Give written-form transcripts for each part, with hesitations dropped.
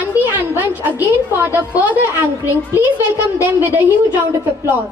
Tanvi and Vansh again for the further anchoring. Please welcome them with a huge round of applause.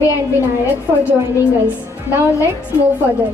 And Vinayak for joining us. Now let's move further.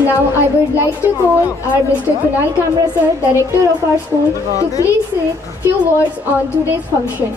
Now I would like to call our Mr. Kunal Kamra sir, director of our school, to please say few words on today's function.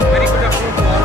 Very good afternoon to all.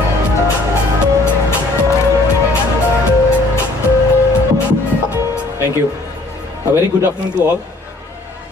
Thank you. A very good afternoon to all.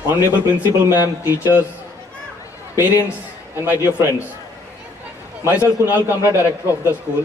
Honorable Principal Ma'am, teachers, parents and my dear friends. Myself Kunal Kamra, director of the school.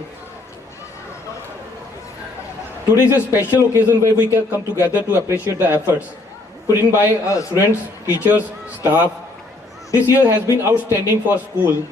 Today is a special occasion where we can come together to appreciate the efforts put in by students, teachers, staff. This year has been outstanding for school,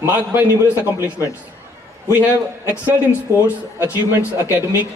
marked by numerous accomplishments. We have excelled in sports, achievements, academic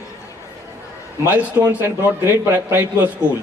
milestones and brought great pride to our school.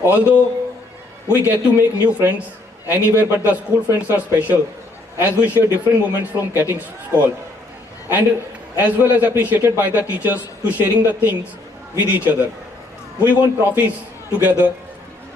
Although we get to make new friends anywhere, but the school friends are special as we share different moments from getting scolded and as well as appreciated by the teachers to sharing the things with each other. We want trophies together.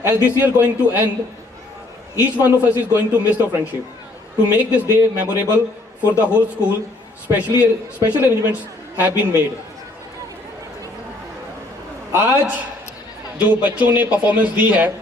As this year going to end, each one of us is going to miss the friendship. To make this day memorable for the whole school, special arrangements have been made. आज जो बच्चों ने performance दी है,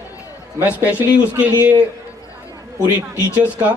मैं specially उसके लिए पूरी teachers का,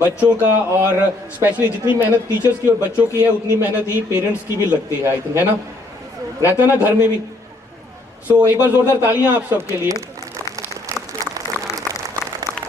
बच्चों का और स्पेशली जितनी मेहनत टीचर्स की और बच्चों की है उतनी मेहनत ही पेरेंट्स की भी लगती है, आई थिंक, है ना, रहता है ना घर में भी. सो एक बार जोरदार तालियां आप सबके लिए.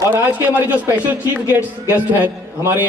और आज के हमारे जो स्पेशल चीफ गेस्ट हैं, हमारे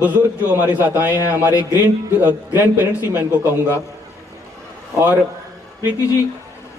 बुजुर्ग जो हमारे साथ आए हैं, हमारे ग्रैंड पेरेंट्स ही मैं इनको कहूँगा. और प्रीति जी,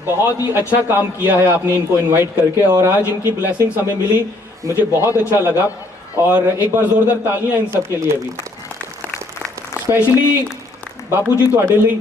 बहुत ही अच्छा काम किया है आपने इनको इनवाइट करके और आज इनकी ब्लेसिंग्स हमें मिली, मुझे बहुत अच्छा लगा. और एक बार जोरदार तालियां इन सब के लिए भी. स्पेशली बापू जी ਤੁਹਾਡੇ ਲਈ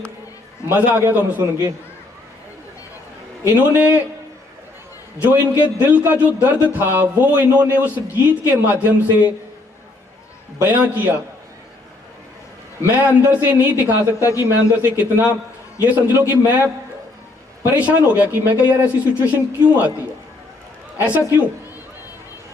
मजा आ गया ਤੁਹਾਨੂੰ सुन के. इन्होंने जो इनके दिल का जो दर्द था वो इन्होंने उस गीत के माध्यम से बयां किया. मैं अंदर से नहीं दिखा सकता कि मैं अंदर से कितना, ये समझ लो कि मैं परेशान हो गया कि मैं कहा यार ऐसी सिचुएशन क्यों आती है, ऐसा क्यों.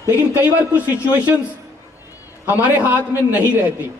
लेकिन कई बार कुछ सिचुएशंस हमारे हाथ में नहीं रहती.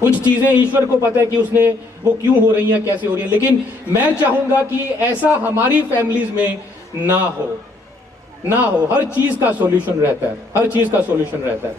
कुछ चीजें ईश्वर को पता है कि उसने वो क्यों हो रही हैं, कैसे हो रही है. लेकिन मैं चाहूंगा कि ऐसा हमारी फैमिलीज में ना हो. हर चीज का सॉल्यूशन रहता है, हर चीज का सॉल्यूशन रहता है.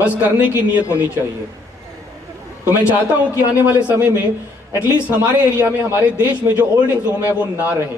बस करने की नीयत होनी चाहिए. तो मैं चाहता हूं कि आने वाले समय में एटलीस्ट हमारे एरिया में, हमारे देश में जो ओल्ड एज होम है वो ना रहे,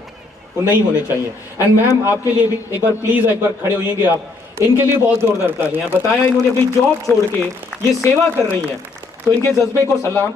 वो नहीं होने चाहिए. एंड मैम आपके लिए भी एक बार प्लीज एक बार खड़े होइएगा आप. इनके लिए बहुत जोरदार तालियां. बताया इन्होंने अपनी जॉब छोड़ के ये सेवा कर रही हैं, तो इनके जज्बे को सलाम.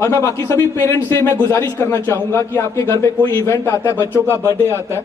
और मैं बाकी सभी पेरेंट्स से मैं गुजारिश करना चाहूंगा कि आपके घर पे कोई इवेंट आता है, बच्चों का बर्थडे आता है,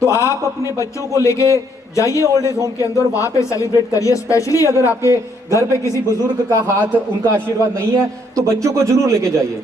तो आप अपने बच्चों को लेके जाइए ओल्ड एज होम के अंदर, वहां पे सेलिब्रेट करिए. स्पेशली अगर आपके घर पे किसी बुजुर्ग का हाथ, उनका आशीर्वाद नहीं है, तो बच्चों को जरूर लेके जाइए.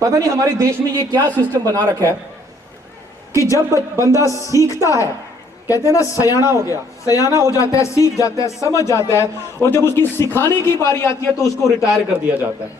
पता नहीं हमारे देश में ये क्या सिस्टम बना रखा है कि जब बंदा सीखता है, कहते हैं ना सयाना हो गया, सयाना हो जाता है, सीख जाता है, समझ जाता है, और जब उसकी सिखाने की बारी आती है तो उसको रिटायर कर दिया जाता है.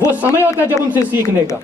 वो समय होता है जब उनसे सीखने का,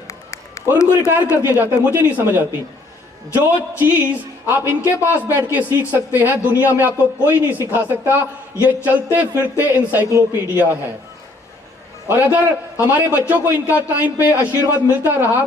और उनको रिटायर कर दिया जाता है. मुझे नहीं समझ आती. जो चीज आप इनके पास बैठ के सीख सकते हैं, दुनिया में आपको कोई नहीं सिखा सकता. ये चलते फिरते इंसाइक्लोपीडिया है. और अगर हमारे बच्चों को इनका टाइम पे आशीर्वाद मिलता रहा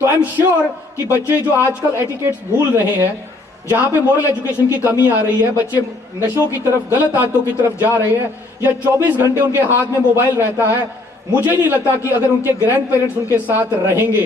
तो आई एम श्योर कि बच्चे जो आजकल एटिकेट्स भूल रहे हैं, जहां पे मोरल एजुकेशन की कमी आ रही है, बच्चे नशों की तरफ, गलत आदतों की तरफ जा रहे हैं, या 24 घंटे उनके हाथ में मोबाइल रहता है, मुझे नहीं लगता कि अगर उनके ग्रैंड पेरेंट्स उनके साथ रहेंगे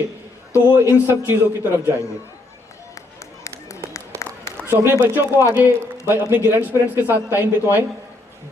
तो वो इन सब चीजों की तरफ जाएंगे. सो अपने बच्चों को आगे अपने ग्रैंड पेरेंट्स के साथ टाइम बिताएं,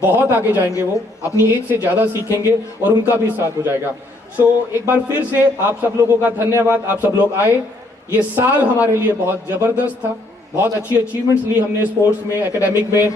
बहुत आगे जाएंगे, वो अपनी एज से ज्यादा सीखेंगे और उनका भी साथ हो जाएगा. सो एक बार फिर से आप सब लोगों का धन्यवाद. आप सब लोग आए. ये साल हमारे लिए बहुत जबरदस्त था, बहुत अच्छी अचीवमेंट्स ली हमने स्पोर्ट्स में, एकेडमिक में,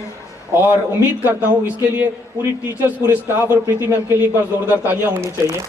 और उम्मीद करता हूं इसके लिए पूरी टीचर्स, पूरे स्टाफ और प्रीति मैम के लिए एक बार जोरदार तालियां होनी चाहिए.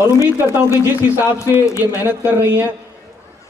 और उम्मीद करता हूं कि जिस हिसाब से ये मेहनत कर रही हैं,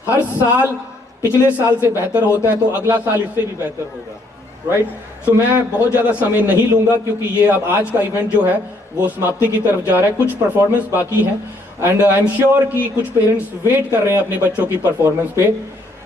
हर साल पिछले साल से बेहतर होता है तो अगला साल इससे भी बेहतर होगा, राइट। सो मैं बहुत ज़्यादा समय नहीं लूंगा क्योंकि ये अब आज का इवेंट जो है वो समाप्ति की तरफ जा रहा है, कुछ परफॉर्मेंस बाकी है एंड आई एम श्योर कि कुछ पेरेंट्स वेट कर रहे हैं अपने बच्चों की परफॉर्मेंस पे,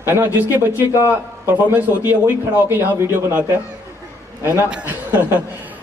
है ना। जिसके बच्चे का परफॉर्मेंस होती है वही खड़ा होकर यहाँ वीडियो बनाता है ना।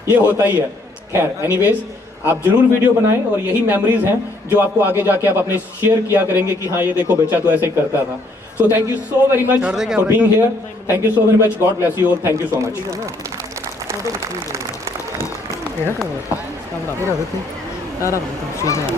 ये होता ही है। खैर एनीवेज, आप जरूर वीडियो बनाएं और यही मेमोरीज हैं जो आपको आगे जाके आप अपने शेयर किया करेंगे कि हाँ ये देखो बच्चा तो ऐसे ही करता था। So thank you so very much for being here, thank you so very much, God bless you all, thank you so much.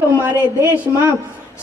हमारे देश में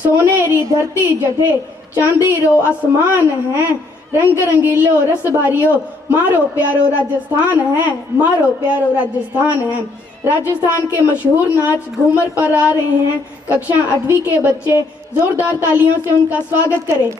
सोनेरी धरती जठे चांदी रो आसमान है, रंग रंगीलो रस भारियो मारो प्यारो राजस्थान है, मारो प्यारो राजस्थान है। राजस्थान के मशहूर नाच घूमर पर आ रहे हैं कक्षा 8वीं के बच्चे, जोरदार तालियों से उनका स्वागत करें।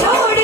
छोड़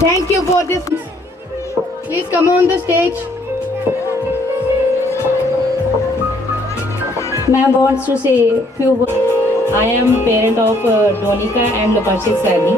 Thank you for this. Please come on the stage. Ma'am wants to say few words. I am parent of Donika and Lokashit Sani.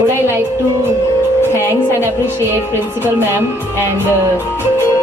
Would I like to thanks and appreciate Principal Ma'am and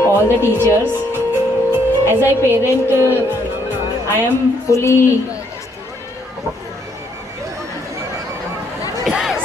all the teachers. As a parent, I am fully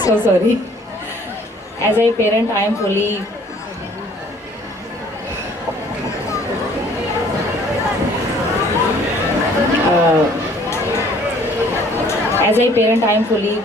so sorry. As a parent, I am fully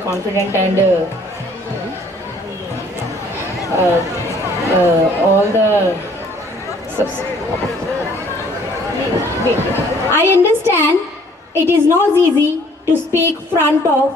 confident and all the I understand it is not easy to speak front of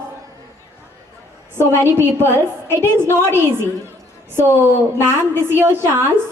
so many people. It is not easy. So, ma'am, this is your chance.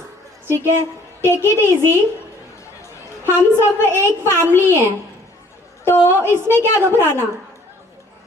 ठीक है, take it easy. हम सब एक family हैं, तो इसमें क्या घबराना?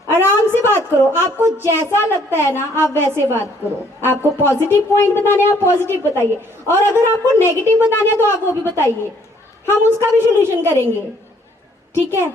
आराम से बात करो. आपको जैसा लगता है ना, आप वैसे बात करो. आपको पॉजिटिव पॉइंट बताने हैं, आप पॉजिटिव बताइए. और अगर आपको नेगेटिव बताने हैं, तो आप वो भी बताइए. हम उसका भी सोल्यूशन करेंगे. ठीक है?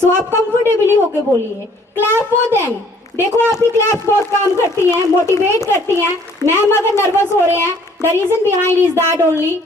सो आप कंफर्टेबली होके बोलिए. Clap for them. देखो आपकी क्लैप्स बहुत काम करती हैं, मोटिवेट करती हैं. मैम अगर नर्वस हो रहे हैं, the reason behind is that only.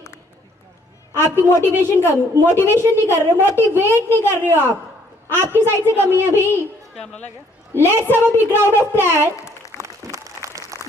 आपकी मोटिवेशन नहीं कर रहे, मोटिवेट नहीं कर रहे हो आप. आपकी साइड से कमी है अभी. Let's have a big round of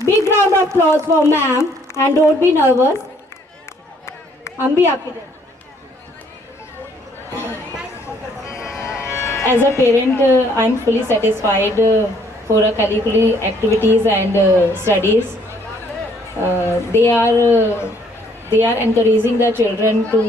big round of applause for ma'am and don't be nervous. हम भी आपकी तरफ. As a parent, I am fully satisfied for curricular activities and studies. They are encouraging the children to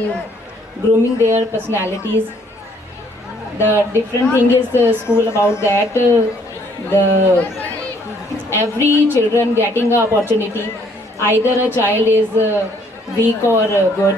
grooming their personalities. The different thing is the school about that. Every children getting an opportunity. Either a child is weak or good.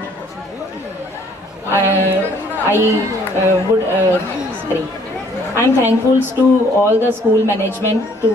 I'm thankful to all the school management to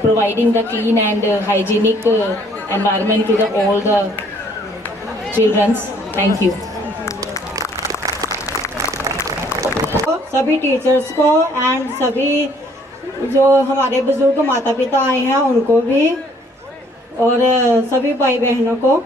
providing the clean and hygienic environment to all the children. Thank you. सभी teachers को and सभी जो हमारे बुजुर्ग माता पिता आए हैं उनको भी और सभी भाई बहनों को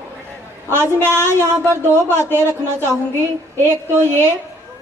आज मैं यहाँ पर दो बातें रखना चाहूँगी. एक तो ये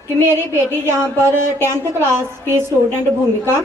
कि मेरी बेटी यहाँ पर 10th क्लास की स्टूडेंट भूमिका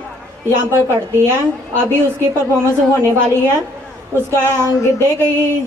यहाँ पर पढ़ती है. अभी उसकी परफॉर्मेंस होने वाली है. उसका गिद्धे की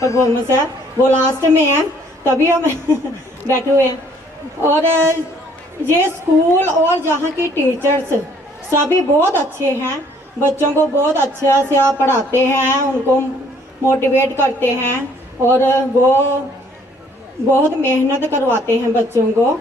परफॉर्मेंस है, वो लास्ट में है, तभी हम बैठे हुए हैं. और ये स्कूल और जहाँ की टीचर्स सभी बहुत अच्छे हैं. बच्चों को बहुत अच्छा से पढ़ाते हैं, उनको मोटिवेट करते हैं और वो बहुत मेहनत करवाते हैं बच्चों को.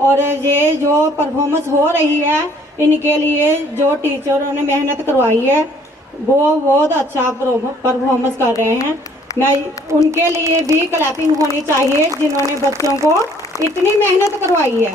और ये जो परफॉर्मेंस हो रही है, इनके लिए जो टीचरों ने मेहनत करवाई है वो बहुत अच्छा परफॉर्मेंस कर रहे हैं. मैं उनके लिए भी क्लैपिंग होनी चाहिए जिन्होंने बच्चों को इतनी मेहनत करवाई है.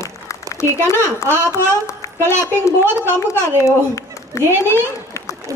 ठीक है ना? आप क्लैपिंग बहुत कम कर रहे हो. ये नहीं,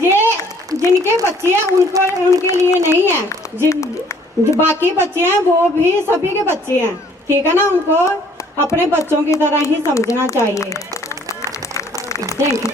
ये जिनके बच्चे हैं उनके लिए नहीं है. जो बाकी बच्चे हैं वो भी सभी के बच्चे हैं. ठीक है ना? उनको अपने बच्चों की तरह ही समझना चाहिए. Thank you.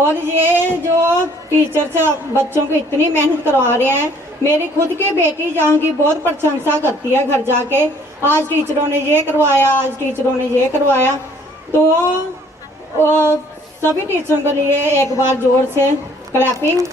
और ये जो टीचर्स बच्चों को इतनी मेहनत करवा रहे हैं, मेरी खुद की बेटी जहाँ की बहुत प्रशंसा करती है घर जाके. आज टीचरों ने ये करवाया, आज टीचरों ने ये करवाया. तो सभी टीचरों के लिए एक बार जोर से क्लैपिंग.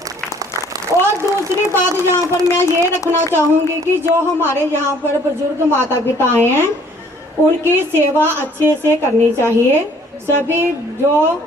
और दूसरी बात यहाँ पर मैं ये रखना चाहूँगी कि जो हमारे यहाँ पर बुजुर्ग माता पिता हैं उनकी सेवा अच्छे से करनी चाहिए. सभी जो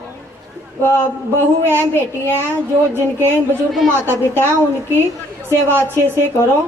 बहू हैं, बेटी हैं, जो जिनके बुजुर्ग माता पिता हैं उनकी सेवा अच्छे से करो.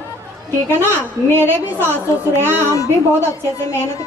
ठीक है ना? मेरे भी सास ससुर हैं, हम भी बहुत अच्छे से मेहनत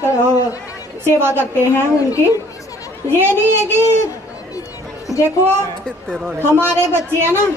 सेवा करते हैं उनकी. ये नहीं है कि देखो हमारे बच्चे हैं ना.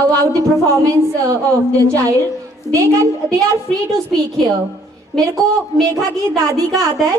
About the performance of the child, they are free to speak here. मेरे को मेघा की दादी का आता है,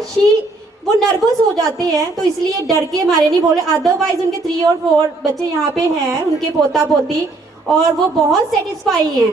वो नर्वस हो जाते हैं तो इसलिए डर के मारे नहीं बोले। अदरवाइज उनके 3 और 4 बच्चे यहाँ पे हैं, उनके पोता पोती, और वो बहुत सेटिस्फाई हैं।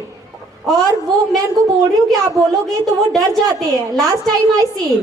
और वो मैं उनको बोल रही हूँ कि आप बोलोगे तो वो डर जाते हैं। लास्ट टाइम आई सी,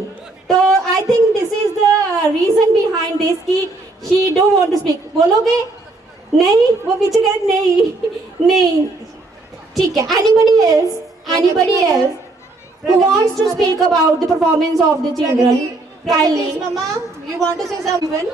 तो I think this is the reason behind this कि she don't want to speak. बोलोगे? नहीं, वो पीछे कह नहीं नहीं, ठीक है। Anybody else who wants to speak about the performance of the children? Kindly. Mama, you want to say something?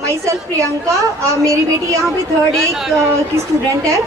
Myself Priyanka, मेरी बेटी यहाँ पे 3rd A की स्टूडेंट है।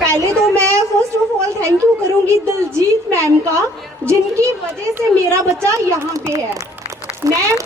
पहले तो मैं first of all thank you करूँगी दिलजीत मैम का, जिनकी वजह से मेरा बच्चा यहाँ पे है। Ma'am,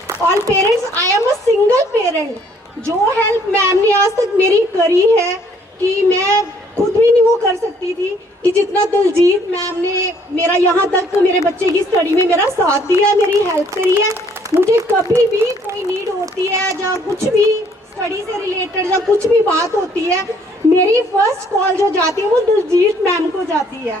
all parents, I am a single parent. जो हेल्प मैम ने आज तक मेरी करी है कि मैं खुद भी नहीं वो कर सकती थी, कि जितना दिलजीत मैम ने मेरा यहाँ तक मेरे बच्चे की स्टडी में मेरा साथ दिया, मेरी हेल्प करी है। मुझे कभी भी कोई नीड होती है या कुछ भी स्टडी से रिलेटेड या कुछ भी बात होती है, मेरी फर्स्ट कॉल जो जाती है वो दिलजीत मैम को जाती है।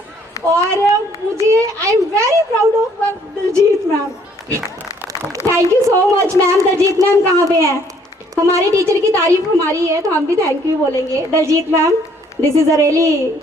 और मुझे I am very proud of Diljit ma'am. Thank you so much ma'am. Daljit ma'am कहाँ पे है? हमारे टीचर की तारीफ हमारी है तो हम भी थैंक यू बोलेंगे। Daljit ma'am, this is a really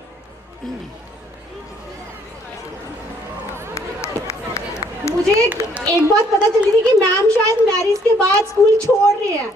मुझे एक बात पता चली थी कि मैम शायद मैरिज के बाद स्कूल छोड़ रहे हैं,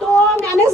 तो मैंने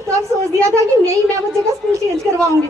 तब सोच दिया था कि नहीं, मैं बच्चे का स्कूल चेंज करवाऊंगी।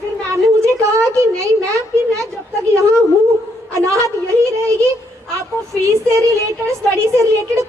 फिर मैम ने मुझे कहा कि नहीं मैम, कि मैं जब तक यहाँ हूँ अनाहत यही रहेगी। आपको फीस से रिलेटेड, स्टडी से रिलेटेड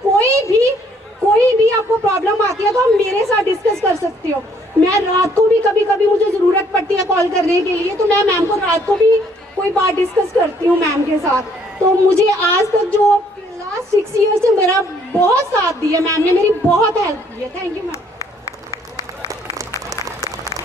कोई भी आपको प्रॉब्लम आती है तो आप मेरे साथ डिस्कस कर सकते हो। मैं रात को भी कभी कभी मुझे ज़रूरत पड़ती है कॉल करने के लिए, तो मैं मैम को रात को भी कोई बात डिस्कस करती हूँ मैम के साथ। तो मुझे आज तक जो लास्ट 6 ईयर से मेरा बहुत साथ दिया, मैम ने मेरी बहुत हेल्प की है। Thank you ma'am.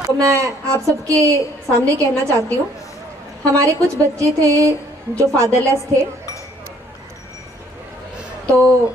तो मैं आप सबके सामने कहना चाहती हूँ, हमारे कुछ बच्चे थे जो फादरलेस थे, तो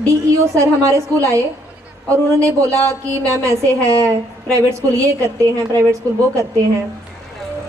डीईओ सर हमारे स्कूल आए और उन्होंने बोला कि मैम ऐसे है, प्राइवेट स्कूल ये करते हैं, प्राइवेट स्कूल वो करते हैं।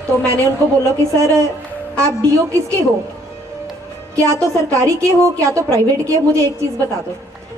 तो मैंने उनको बोला कि सर आप डीओ किसके हो, क्या तो सरकारी के हो, क्या तो प्राइवेट के, मुझे एक चीज़ बता दो।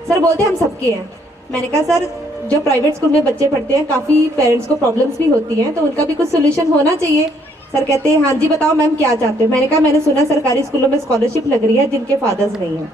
सर बोलते हम सबके हैं। मैंने कहा सर जो प्राइवेट स्कूल में बच्चे पढ़ते हैं काफ़ी पेरेंट्स को प्रॉब्लम्स भी होती हैं, तो उनका भी कुछ सोल्यूशन होना चाहिए। सर कहते हैं हाँ जी बताओ मैम क्या चाहते हो। मैंने कहा मैंने सुना सरकारी स्कूलों में स्कॉलरशिप लग रही है जिनके फादर्स नहीं हैं,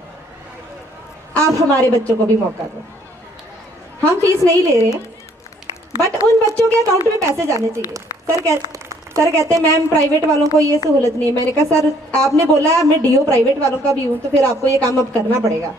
आप हमारे बच्चों को भी मौका दो। हम फीस नहीं ले रहे हैं, बट उन बच्चों के अकाउंट में पैसे जाने चाहिए। सर कहते हैं मैम प्राइवेट वालों को ये सहूलत नहीं है। मैंने कहा सर आपने बोला मैं डीओ प्राइवेट वालों का भी हूँ, तो फिर आपको ये काम अब करना पड़ेगा।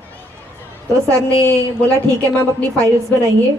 तो सर ने बोला ठीक है मैम, अपनी फाइल्स बनाइए,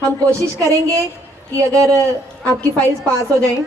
हम कोशिश करेंगे कि अगर आपकी फाइल्स पास हो जाएं।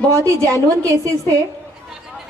बहुत ही जेन्युइन केसेस थे।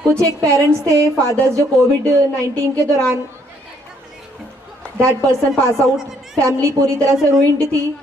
कुछ एक पेरेंट्स थे, फादर्स, जो कोविड-19 के दौरान that person pass out, family पूरी तरह से रूइंड थी।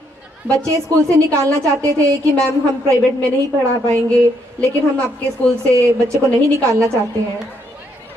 बच्चे स्कूल से निकालना चाहते थे कि मैम हम प्राइवेट में नहीं पढ़ा पाएंगे, लेकिन हम आपके स्कूल से बच्चे को नहीं निकालना चाहते हैं।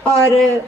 और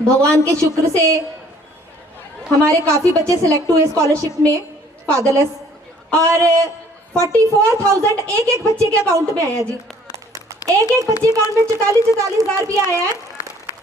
भगवान के शुक्र से हमारे काफ़ी बच्चे सिलेक्ट हुए स्कॉलरशिप में, फादरलेस, और 44,000 एक बच्चे के अकाउंट में आया जी। एक बच्चे अकाउंट में 44,000 रुपया आया है।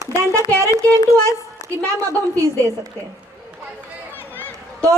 Then the parent came to us कि मैम अब हम फीस दे सकते हैं। तो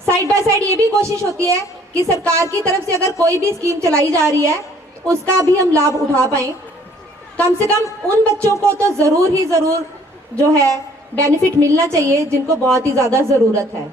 साइड बाय साइड ये भी कोशिश होती है कि सरकार की तरफ से अगर कोई भी स्कीम चलाई जा रही है उसका भी हम लाभ उठा पाएँ। कम से कम उन बच्चों को तो ज़रूर जो है बेनिफिट मिलना चाहिए जिनको बहुत ही ज़्यादा ज़रूरत है।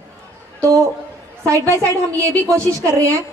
तो साइड बाय साइड हम ये भी कोशिश कर रहे हैं।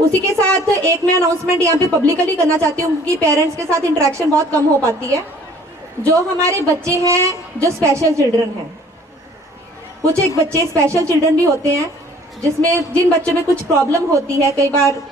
उसी के साथ एक मैं अनाउंसमेंट यहाँ पे पब्लिकली करना चाहती हूँ, क्योंकि पेरेंट्स के साथ इंटरेक्शन बहुत कम हो पाती है। जो हमारे बच्चे हैं जो स्पेशल चिल्ड्रन हैं, कुछ एक बच्चे स्पेशल चिल्ड्रन भी होते हैं जिन बच्चों में कुछ प्रॉब्लम होती है, कई बार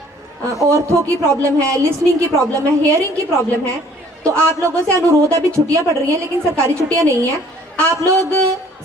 ऑर्थो की प्रॉब्लम है, लिसनिंग की प्रॉब्लम है, हियरिंग की प्रॉब्लम है। तो आप लोगों से अनुरोध, अभी छुट्टियां पड़ रही हैं लेकिन सरकारी छुट्टियां नहीं है, आप लोग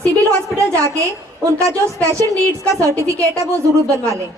सिविल हॉस्पिटल जाके उनका जो स्पेशल नीड्स का सर्टिफिकेट है वो ज़रूर बनवा लें।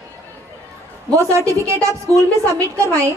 वो सर्टिफिकेट आप स्कूल में सबमिट करवाएं।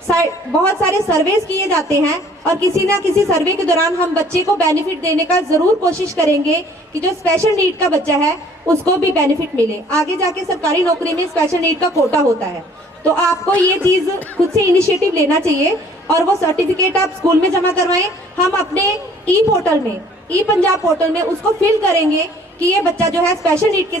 बहुत सारे सर्वेस किए जाते हैं और किसी ना किसी सर्वे के दौरान हम बच्चे को बेनिफिट देने का जरूर कोशिश करेंगे कि जो स्पेशल नीड का बच्चा है उसको भी बेनिफिट मिले। आगे जाके सरकारी नौकरी में स्पेशल नीड का कोटा होता है, तो आपको ये चीज खुद से इनिशिएटिव लेना चाहिए और वो सर्टिफिकेट आप स्कूल में जमा करवाएं। हम अपने ई पोर्टल में, ई पंजाब पोर्टल में उसको फिल करेंगे कि ये बच्चा जो है स्पेशल नीड के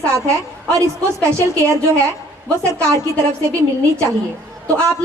साथ है और इसको स्पेशल केयर जो है वो सरकार की तरफ से भी मिलनी चाहिए। तो आप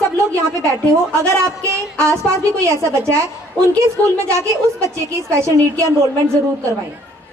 सब लोग यहाँ पे बैठे हो, अगर आपके आसपास भी कोई ऐसा बच्चा है, उनके स्कूल में जाके उस बच्चे की स्पेशल नीड की एनरोलमेंट जरूर करवाएं।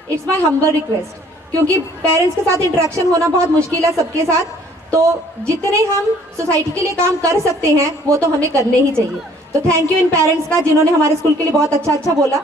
इट्स माय हम्बल रिक्वेस्ट, क्योंकि पेरेंट्स के साथ इंटरेक्शन होना बहुत मुश्किल है सबके साथ, तो जितने हम सोसाइटी के लिए काम कर सकते हैं वो तो हमें करने ही चाहिए। तो थैंक यू इन पेरेंट्स का जिन्होंने हमारे स्कूल के लिए बहुत अच्छा बोला।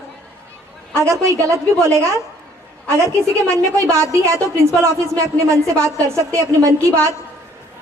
अगर कोई गलत भी बोलेगा, अगर किसी के मन में कोई बात भी है तो प्रिंसिपल ऑफिस में अपने मन से बात कर सकते हैं। अपने मन की बात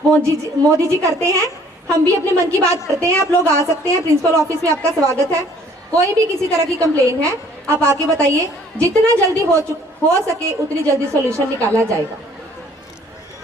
मोदी जी करते हैं, हम भी अपने मन की बात करते हैं। आप लोग आ सकते हैं, प्रिंसिपल ऑफिस में आपका स्वागत है। कोई भी किसी तरह की कंप्लेन है आप आके बताइए, जितना जल्दी हो सके उतनी जल्दी सोल्यूशन निकाला जाएगा।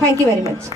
Thank you very much.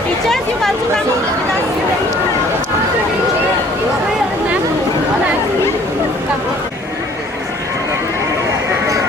Teachers, you also come with us.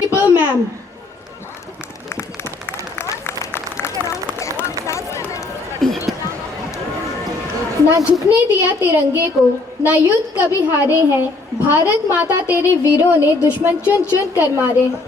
People, ma'am. ना झुकने दिया तिरंगे को, ना युद्ध कभी हारे हैं, भारत माता तेरे वीरों ने दुश्मन चुन चुन कर मारे हैं।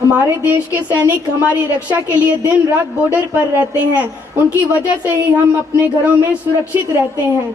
हमारे देश के सैनिक हमारी रक्षा के लिए दिन रात बॉर्डर पर रहते हैं, उनकी वजह से ही हम अपने घरों में सुरक्षित रहते हैं।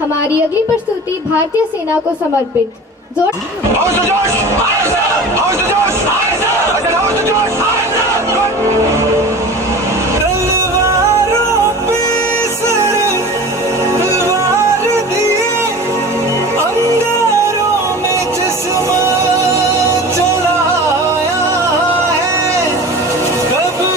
हमारी अगली प्रस्तुति भारतीय सेना को समर्पित।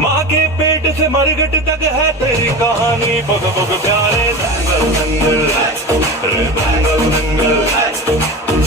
माँ के पेट से मरगट तक है तेरी कहानी, बग बग प्यारे दंगल दंगल रे दंगल दंगल।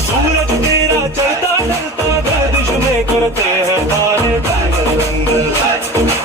सूरज तेरा चढ़ता ढलता गर्दिश में करते हैं तारे, दंगल दंगल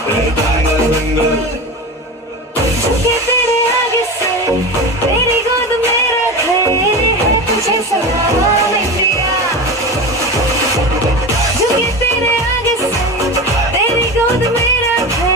रे दंगल दंगल। झुके तेरे आगे से तेरी गोद में रखे है तुझे सलाम इंडिया। झुके तेरे आगे से तेरी गोद में रखे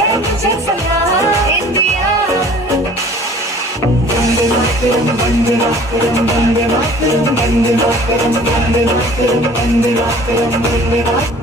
है तुझे सलाम इंडिया। वंदे मातरम वंदे मातरम वंदे मातरम वंदे मातरम वंदे मातरम वंदे मातरम वंदे मातरम।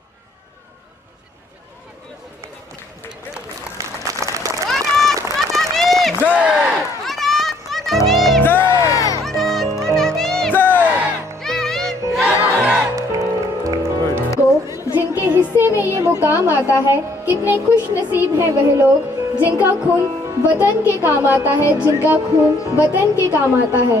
जिनके हिस्से में ये मुकाम आता है, कितने खुश नसीब हैं वह लोग जिनका खून वतन के काम आता है, जिनका खून वतन के काम आता है।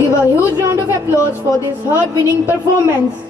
Give a huge round of applause for this heart-winning performance.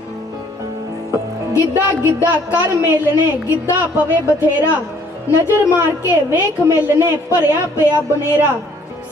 Giddha Giddha ਕਰ ਮੇਲਣੇ, ਗਿੱਧਾ ਪਵੇ ਬਥੇਰਾ, ਨਜ਼ਰ ਮਾਰ ਕੇ ਵੇਖ ਮੇਲਣੇ, ਭਰਿਆ ਪਿਆ ਬਨੇਰਾ।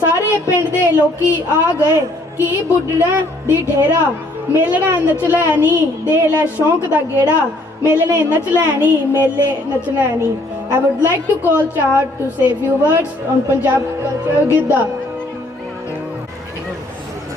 ਸਾਰੇ ਪਿੰਡ ਦੇ ਲੋਕੀ ਆ ਗਏ, ਕੀ ਬੁੱਢੜਾ ਦੀ ਠੇਰਾ, ਮੇਲਣਾ ਨਚ ਲੈਣੀ, ਦੇ ਲੈ ਸ਼ੌਂਕ ਦਾ ਗੇੜਾ, ਮੇਲਣੇ ਨਚ ਲੈਣੀ, ਮੇਲੇ ਨਚ ਲੈਣੀ। I would like to call Chahat to say a few words on Punjab culture Giddha.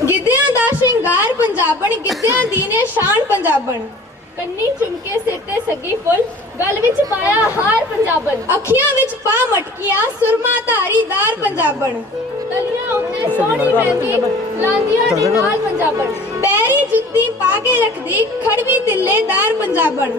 ਗਿੱਧਿਆਂ ਦਾ ਸ਼ਿੰਗਾਰ ਪੰਜਾਬਣ, ਗਿੱਧਿਆਂ ਦੀ ਨੇ ਸ਼ਾਨ ਪੰਜਾਬਣ। ਕੰਨੀ ਚੁੰਮਕੇ ਸਿਰ ਤੇ ਸੱਗੀ ਫੁੱਲ, ਗਲ ਵਿੱਚ ਪਾਇਆ ਹਾਰ ਪੰਜਾਬਣ। ਅੱਖੀਆਂ ਵਿੱਚ ਪਾ ਮਟਕੀਆਂ, ਸੁਰਮਾ ਧਾਰੀਦਾਰ ਪੰਜਾਬਣ। ਤਲੀਆਂ ਉੱਤੇ ਸੋਹਣੀ ਮਹਿੰਦੀ, ਲਾਂਦੀਆਂ ਨੇ ਨਾਲ ਪੰਜਾਬਣ। ਪੈਰੀ ਜੁੱਤੀ ਪਾ ਕੇ ਰੱਖਦੀ, ਖੜਵੀ ਤਿੱਲੇਦਾਰ ਪੰਜਾਬਣ।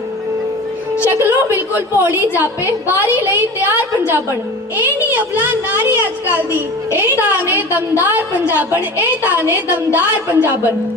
ਸ਼ਕਲੋਂ ਬਿਲਕੁਲ ਭੋਲੀ ਜਾਪੇ, ਬਾਰੀ ਲਈ ਤਿਆਰ ਪੰਜਾਬਣ। ਇਹ ਨਹੀਂ ਅਬਲਾ ਨਾਰੀ ਅੱਜ ਕੱਲ ਦੀ, ਇਹ ਤਾਂ ਨੇ ਦਮਦਾਰ ਪੰਜਾਬਣ, ਇਹ ਤਾਂ ਨੇ ਦਮਦਾਰ ਪੰਜਾਬਣ।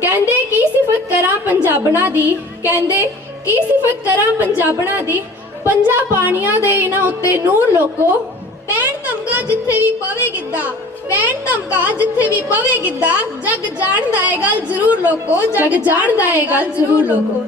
ਕਹਿੰਦੇ ਕੀ ਸਿਫਤ ਕਰਾਂ ਪੰਜਾਬਣਾ ਦੀ, ਕਹਿੰਦੇ ਕੀ ਸਿਫਤ ਕਰਾਂ ਪੰਜਾਬਣਾ ਦੀ, ਪੰਜਾਂ ਪਾਣੀਆਂ ਦੇ ਇਹਨਾਂ ਉੱਤੇ ਨੂਰ ਲੋਕੋ। ਪੈਣ ਧਮਕਾ ਜਿੱਥੇ ਵੀ ਪਵੇ ਗਿੱਧਾ, ਪੈਣ ਧਮਕਾ ਜਿੱਥੇ ਵੀ ਪਵੇ ਗਿੱਧਾ, ਜਗ ਜਾਣਦਾ ਏ ਗੱਲ ਜ਼ਰੂਰ ਲੋਕੋ, ਜਗ ਜਾਣਦਾ ਏ ਗੱਲ ਜ਼ਰੂਰ ਲੋਕੋ।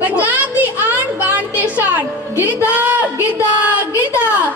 ਪੰਜਾਬ ਦੀ ਆਣ ਬਾਣ ਤੇ ਸ਼ਾਨ, ਗਿੱਧਾ ਗਿੱਧਾ ਗਿੱਧਾ।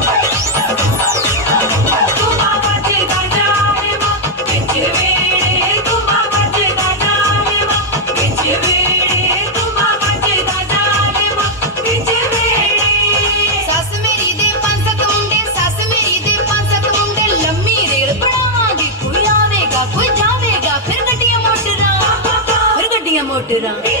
मोटरा फिर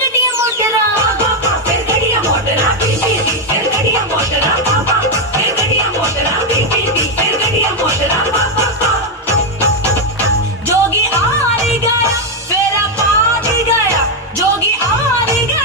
गड्डियां मोटरा फिर गड्डियां मोटरा फिर गड्डियां मोटरा फिर गड्डियां मोटरा फिर गड्डियां मोटरा जोगी आ गया फेरा पार गया जोगी आ गया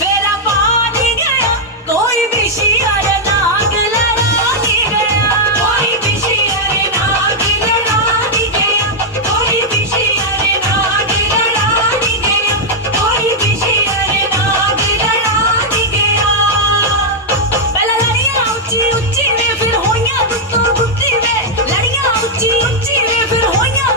फेरा पार गया कोई भी शियार नाग लड़ा गया कोई भी शियार नाग लड़ा गया कोई भी शियार नाग लड़ा गया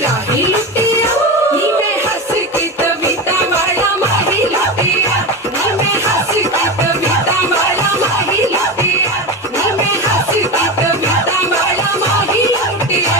राही लुटिया नी मैं हंस की कविता वाला माही लुटिया नी मैं हंस की कविता वाला माही लुटिया नी मैं हंस की कविता वाला माही लुटिया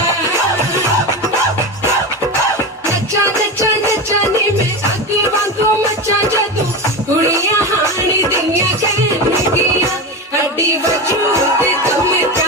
नचा नचा नचा नी मैं अग वांगू मचा जदू कुड़ियां हानी दियां कहन लगियां हड्डी वजूद तुम का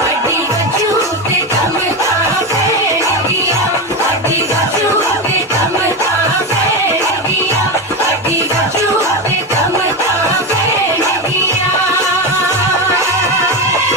हड्डी वजूद तुम का फैल गया हड्डी वजूद तुम का फैल गया हड्डी वजूद तुम का फैल गया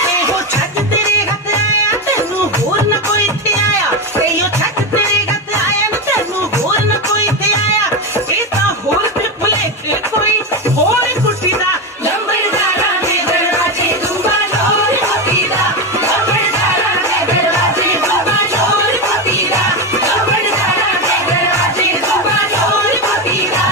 ਇਹੋ ਛੱਜ ਤੇਰੇ ਹੱਥ ਆਇਆ ਤੈਨੂੰ ਹੋਰ ਨਾ ਕੋਈ ਇੱਥੇ ਆਇਆ ਇਹੋ ਛੱਜ ਤੇਰੇ ਹੱਥ ਆਇਆ ਨਾ ਤੈਨੂੰ ਹੋਰ ਨਾ ਕੋਈ ਇੱਥੇ ਆਇਆ ਇਹ ਤਾਂ ਹੋਰ ਭੁਲੇਖੇ ਕੋਈ ਹੋਰ ਕੁੱਟੀ ਦਾ लंबरदारा ने दरवाजे दूंगा लोर पतीदा लंबरदारा ने दरवाजे दूंगा लोर पतीदा लंबरदारा ने दरवाजे दूंगा लोर पतीदा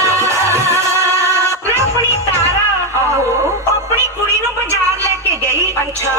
ਆਪਣੀ ਤਾਰਾ ਆਹੋ ਆਪਣੀ ਕੁੜੀ ਨੂੰ ਬਾਜ਼ਾਰ ਲੈ ਕੇ ਗਈ ਅੱਛਾ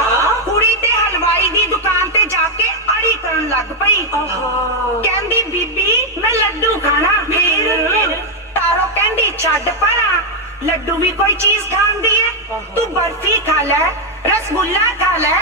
ਕੁੜੀ ਤੇ ਹਲਵਾਈ ਦੀ ਦੁਕਾਨ ਤੇ ਜਾ ਕੇ ਅੜੀ ਕਰਨ ਲੱਗ ਪਈ ਕਹਿੰਦੀ ਬੀਬੀ ਮੈਂ ਲੱਡੂ ਖਾਣਾ ਫੇਰ ਤਾਰੋ ਕਹਿੰਦੀ ਛੱਡ ਪਰਾਂ ਲੱਡੂ ਵੀ ਕੋਈ ਚੀਜ਼ ਖਾਂਦੀ ਹੈ ਤੂੰ ਬਰਫੀ ਖਾ ਲੈ ਰਸਗੁੱਲਾ ਖਾ ਲੈ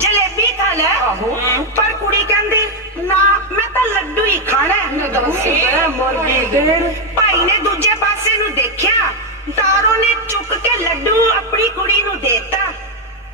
ਜਲੇਬੀ ਖਾ ਲੈ ਪਰ ਕੁੜੀ ਕਹਿੰਦੀ ਨਾ ਮੈਂ ਤਾਂ ਲੱਡੂ ਹੀ ਖਾਣਾ ਭਾਈ ਨੇ ਦੂਜੇ ਪਾਸੇ ਨੂੰ ਦੇਖਿਆ ਤਾਰੋ ਨੇ ਚੁੱਕ ਕੇ ਲੱਡੂ ਆਪਣੀ ਕੁੜੀ ਨੂੰ ਦੇਤਾ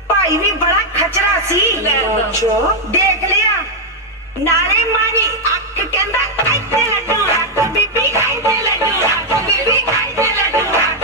ਭਾਈ ਵੀ ਬੜਾ ਖਚਰਾ ਸੀ ਦੇਖ ਲਿਆ ਨਾਲੇ ਮਾਰੀ ਅੱਖ ਕਹਿੰਦਾ ਇੱਥੇ ਲੱਡੂ ਰੱਖ ਬੀਬੀ ਇੱਥੇ ਲੱਡੂ ਰੱਖ ਬੀਬੀ ਇੱਥੇ ਲੱਡੂ ਰੱਖ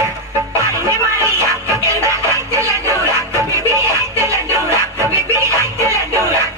ਭਾਈ ਨੇ ਮਾਰੀ ਅੱਖ ਕਹਿੰਦਾ ਇੱਥੇ ਲੱਡੂ ਰੱਖ ਬੀਬੀ ਇੱਥੇ ਲੱਡੂ ਰੱਖ ਬੀਬੀ ਇੱਥੇ ਲੱਡੂ ਰੱਖ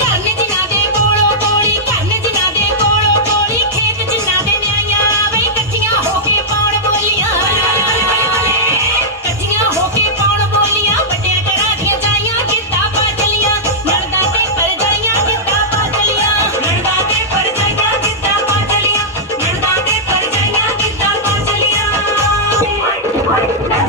ਕੰਨ ਜਿਨ੍ਹਾਂ ਦੇ ਕੋਲੋਂ ਕੋਲੀ ਕੰਨ ਜਿਨ੍ਹਾਂ ਦੇ ਕੋਲੋਂ ਕੋਲੀ ਖੇਤ ਜਿਨ੍ਹਾਂ ਦੇ ਨਿਆਈਆਂ ਵੇ ਇਕੱਠੀਆਂ ਹੋ ਕੇ ਪਾਉਣ ਬੋਲੀਆਂ ਇਕੱਠੀਆਂ ਹੋ ਕੇ ਪਾਉਣ ਬੋਲੀਆਂ ਵੱਡੇ ਘਰਾਂ ਦੀਆਂ ਜਾਈਆਂ ਕਿੱਦਾਂ ਬਾਜਲੀਆਂ ਨਣਦਾਂ ਤੇ ਪਰਜਾਈਆਂ ਕਿੱਦਾਂ ਬਾਜਲੀਆਂ ਨਣਦਾਂ ਤੇ ਪਰਜਾਈਆਂ ਕਿੱਦਾਂ ਬਾਜਲੀਆਂ ਨਣਦਾਂ ਤੇ ਪਰਜਾਈਆਂ ਕਿੱਦਾਂ ਬਾਜਲੀਆਂ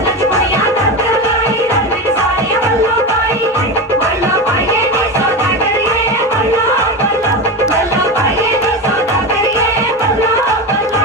ਨੱਚ ਕੁੜੀਆਂ ਨੱਚ ਲਾਈ ਰੰਗ ਸਾਰੀਆਂ ਵੱਲੋਂ ਪਾਈ ਵੱਲੋਂ ਪਾਈਏ ਨੀ ਸੌਦਾ ਕਰੀਏ ਵੱਲੋਂ ਵੱਲੋਂ ਵੱਲੋਂ ਪਾਈਏ ਨੀ ਸੌਦਾ ਕਰੀਏ ਵੱਲੋਂ ਵੱਲੋਂ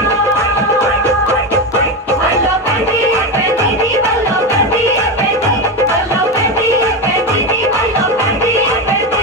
ਵੱਲੋਂ ਪੈਂਦੀ ਪੈਂਦੀ ਨੀ ਵੱਲੋਂ ਪੈਂਦੀ ਪੈਂਦੀ ਵੱਲੋਂ ਪੈਂਦੀ ਪੈਂਦੀ ਨੀ ਵੱਲੋਂ ਪੈਂਦੀ ਪੈਂਦੀ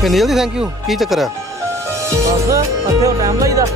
ਕਿੰਨੀ ਜਲਦੀ ਥੈਂਕ ਯੂ ਕੀ ਚੱਕਰ ਹੈ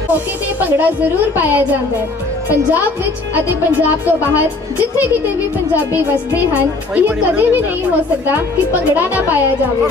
ਮੌਕੇ ਤੇ ਭੰਗੜਾ ਜ਼ਰੂਰ ਪਾਇਆ ਜਾਂਦਾ ਹੈ ਪੰਜਾਬ ਵਿੱਚ ਅਤੇ ਪੰਜਾਬ ਤੋਂ ਬਾਹਰ ਜਿੱਥੇ ਕਿਤੇ ਵੀ ਪੰਜਾਬੀ ਵਸਦੇ ਹਨ ਇਹ ਕਦੇ ਵੀ ਨਹੀਂ ਹੋ ਸਕਦਾ ਕਿ ਭੰਗੜਾ ਨਾ ਪਾਇਆ ਜਾਵੇ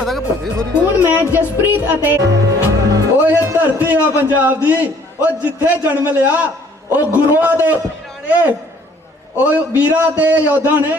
ਹੁਣ ਮੈਂ ਜਸਪ੍ਰੀਤ ਅਤੇ ਓਏ ਇਹ ਧਰਤੀ ਆ ਪੰਜਾਬ ਦੀ ਉਹ ਜਿੱਥੇ ਜਨਮ ਲਿਆ ਉਹ ਗੁਰੂਆਂ ਦੇ ਨੇ ਉਹ ਵੀਰਾਂ ਤੇ ਯੋਧਾ ਨੇ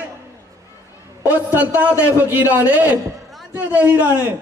ਉਹ ਸੰਤਾਂ ਤੇ ਫਕੀਰਾਂ ਨੇ ਰਾਂਝੇ ਦੇ ਹੀਰਾਂ ਨੇ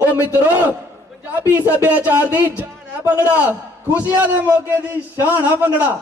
ਉਹ ਮਿੱਤਰੋ ਪੰਜਾਬੀ ਸੱਭਿਆਚਾਰ ਦੀ ਜਾਨ ਹੈ ਭੰਗੜਾ ਖੁਸ਼ੀਆਂ ਦੇ ਮੌਕੇ ਦੀ ਸ਼ਾਨ ਆ ਭੰਗੜਾ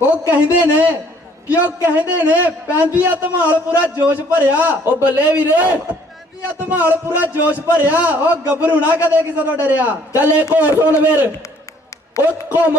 ਉਹ ਕਹਿੰਦੇ ਨੇ ਪੈਂਦੀ ਆ ਧਮਾਲ ਪੂਰਾ ਜੋਸ਼ ਭਰਿਆ ਉਹ ਬੱਲੇ ਵੀਰੇ ਪੈਂਦੀ ਆ ਧਮਾਲ ਪੂਰਾ ਜੋਸ਼ ਭਰਿਆ ਉਹ ਗੱਭਰੂ ਨਾ ਕਦੇ ਕਿਸੇ ਤੋਂ ਡਰਿਆ ਚੱਲ ਇੱਕ ਹੋਰ ਸੁਣ ਫਿਰ ਉਹ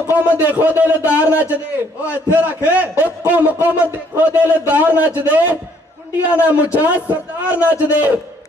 ਘੁੰਮ ਦੇਖੋ ਦਿਲਦਾਰ ਨੱਚਦੇ ਉਹ ਇੱਥੇ ਰੱਖੇ ਉਹ ਘੁੰਮ ਦੇਖੋ ਦਿਲਦਾਰ ਨੱਚਦੇ ਕੁੰਡੀਆਂ ਨਾਲ ਮੁੱਛਾਂ ਸਰਦਾਰ ਨੱਚਦੇ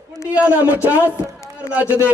ਕੁੰਡੀਆਂ ਨਾਲ ਮੁੱਛਾਂ ਸਰਦਾਰ ਨੱਚਦੇ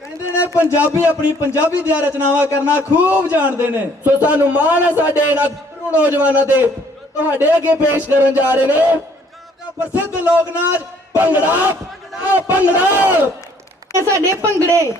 ਕਹਿੰਦੇ ਨੇ ਪੰਜਾਬੀ ਆਪਣੀ ਪੰਜਾਬੀ ਦੀਆਂ ਰਚਨਾਵਾਂ ਕਰਨਾ ਖੂਬ ਜਾਣਦੇ ਨੇ ਸੋ ਸਾਨੂੰ ਮਾਣ ਹੈ ਸਾਡੇ ਇਹਨਾਂ ਗੱਭਰੂ ਨੌਜਵਾਨਾਂ ਤੇ ਤੁਹਾਡੇ ਅੱਗੇ ਪੇਸ਼ ਕਰਨ ਜਾ ਰਹੇ ਨੇ ਪੰਜਾਬ ਦਾ ਪ੍ਰਸਿੱਧ ਲੋਕ ਨਾਚ ਭੰਗੜਾ ਭੰਗੜਾ ਇਹ ਸਾਡੇ ਭੰਗੜੇ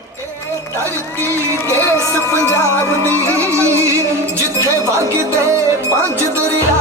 ਧਰਤੀ ਦੇਸ ਪੰਜਾਬ ਦੀ ਜਿੱਥੇ ਵਗਦੇ ਪੰਜ ਦਰਿਆ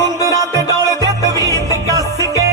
मुंदरा ते डोल दे तवीत कस के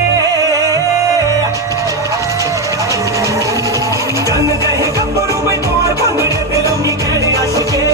जन जहे गब्बरू में तोड़ भंगड़े ते लोगी कहने अशके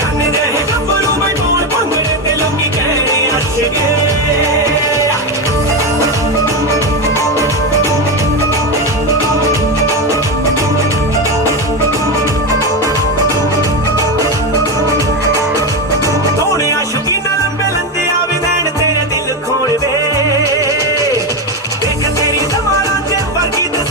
जन जहे गब्बरू में तोड़ भंगड़े ते लोगी कहने अशके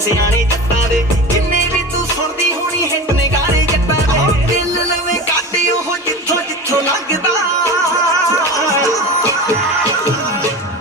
सियाने जट्टा दे जिन्ने भी तू सुनदी होनी हिट ने गाने जट्टा दे दिल नवे काटे ओह जिथों जिथों लगदा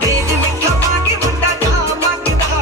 तेज मिठा मांगे मुंडा जा मंगदा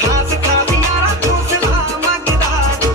खास खास यारा तू सलाह मंगदा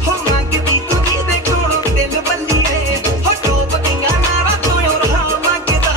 हो मंगदी तू की दे कोलों दिल बल्लीए हो टोप दियां नारा तू रहा मंगदा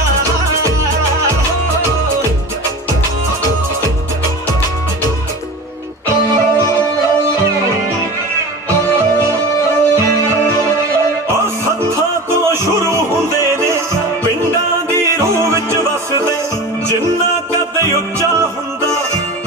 जिन्ना कद उच्चा हुंदा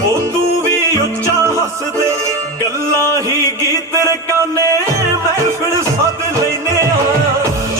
ओ तू भी उच्चा हसदे गल्लां ही गीत रकाने महफिल सद लेने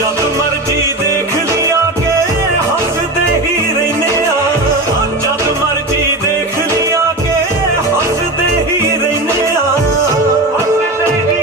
जब मर्जी देख लिया के हसदे ही रहने जब मर्जी देख लिया के हसदे ही रहने हसदे ही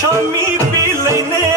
शामी पी लेने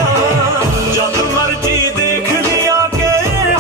जब मर्जी देख लिया के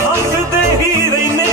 हंसदे ही रहने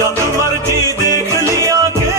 जब मर्जी देख लिया के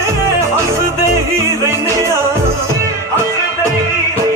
हंसदे ही रहने हंसदे ही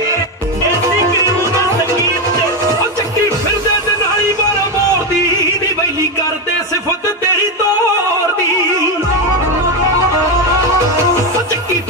ऐसी क्यों ना संगीत से ओ चक्की फिरदे ते नाली बारा मोर दी नी बैली करदे सिफत तेरी तोर दी ओ चक्की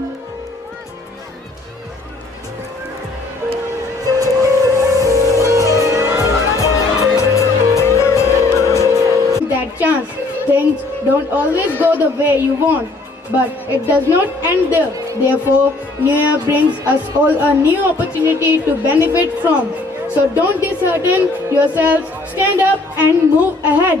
don't always go the way you want, but it does not end there. Therefore, New Year brings us all a new opportunity to benefit from. So don't dishearten yourselves, stand up and move ahead.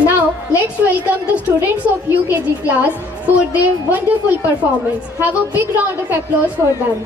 Now, let's welcome the students of UKG class for their wonderful performance. Have a big round of applause for them.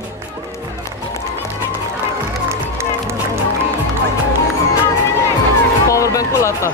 Power bank को लाता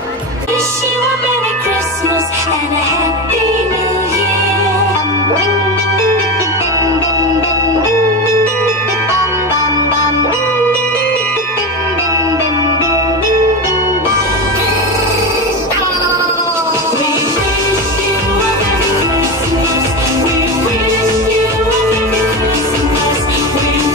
Wish you a Merry Christmas and a Happy New Year.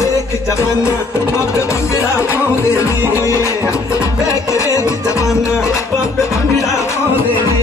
देख जमाना बाप भंगड़ा पाਉਂਦੇ ਨੇ ਬਹਿ ਕੇ ਦੇਖ जमाना बाप भंगड़ा पाਉਂਦੇ ਨੇ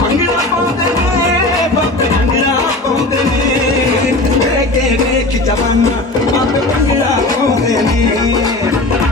ਭੰਗੜਾ ਪਾਉਂਦੇ ਨੇ ਬਾਪ ਭੰਗੜਾ ਪਾਉਂਦੇ ਨੇ ਬਹਿ ਕੇ ਦੇਖ जमाना बाप भंगड़ा पाਉਂਦੇ ਨੇ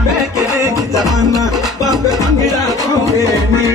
ਬਹਿ ਕੇ ਦੇਖ जमाना बाप भंगड़ा पाਉਂਦੇ ਨੇ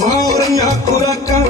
ਮੋਰੀਆਂ ਖੁਰਾਕਾਂ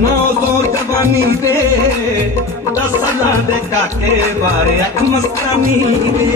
ਨਾ ਜ਼ੋਰ ਜਵਾਨੀ ਦੇ 10 ਸਾਲਾਂ ਦੇ ਕਾਕੇ ਬਾਰੇ ਅੱਖ ਮਸਤਾਨੀ ਦੇ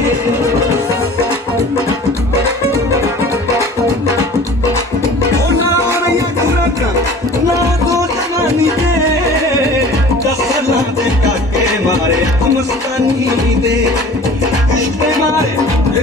ਉਹ ਨਾ ਮੋਰੀਆਂ ਖੁਰਾਕਾਂ ਨਾ ਜ਼ੋਰ ਜਵਾਨੀ ਦੇ 10 ਸਾਲਾਂ ਦੇ ਕਾਕੇ ਬਾਰੇ ਅੱਖ ਮਸਤਾਨੀ ਦੇ ਇਸ਼ਕੇ ਮਾਰੇ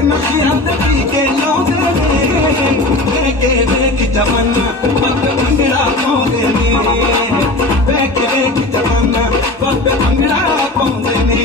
ਨਸ਼ਿਆਂ ਤੇ ਪੀ ਕੇ ਲਾਉਂਦੇ ਨੇ ਬਹਿ ਕੇ ਵੇਖ ਜਵਾਨਾ ਬਾਪ ਭੰਗੜਾ ਪਾਉਂਦੇ ਨੇ ਬਹਿ ਕੇ ਵੇਖ ਜਵਾਨਾ ਬਾਪ ਭੰਗੜਾ ਪਾਉਂਦੇ ਨੇ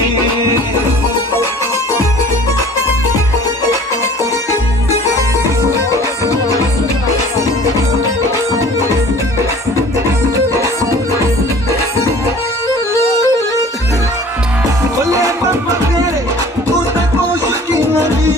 ਬੱਲੇ ਬਾਬਾ ਤੇਰੇ ਤੂੰ ਤਾਂ ਕੋਈ ਸ਼ਕੀਨਾ ਦੀ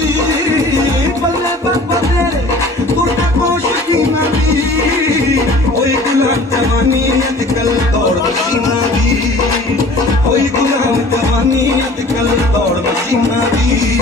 ਬੱਲੇ ਬਾਬਾ ਤੇਰੇ ਤੂੰ ਤਾਂ ਕੋਈ ਸ਼ਕੀਨਾ ਦੀ ਓਏ ਗੁਲਾਮ ਜਵਾਨੀ ਅੱਜ ਕੱਲ ਦੌੜ ਮਸ਼ੀਨਾਂ ਦੀ ਓਏ ਗੁਲਾਮ ਜਵਾਨੀ ਅੱਜ ਕੱਲ ਦੌੜ ਮਸ਼ੀਨਾਂ ਦੀ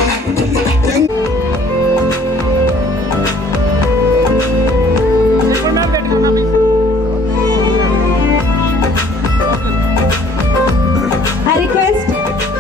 I request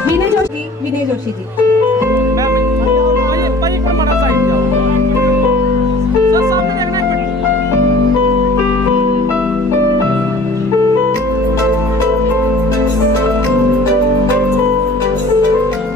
Vinay Joshi ji.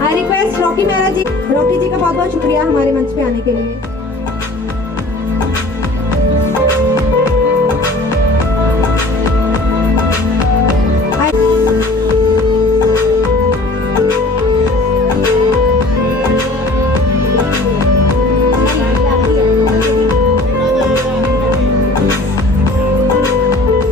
I request Rocky Mehra ji, Rocky ji का बहुत बहुत शुक्रिया हमारे मंच पे आने के लिए।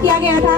किया गया था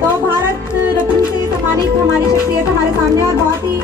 तो भारत रत्न से सम्मानित हमारी शख्सियत हमारे सामने और बहुत ही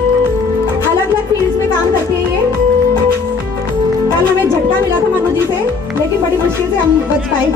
अलग अलग फील्ड्स में काम करती है ये। कल हमें झटका मिला था मनु जी से लेकिन बड़ी मुश्किल से हम बच पाए।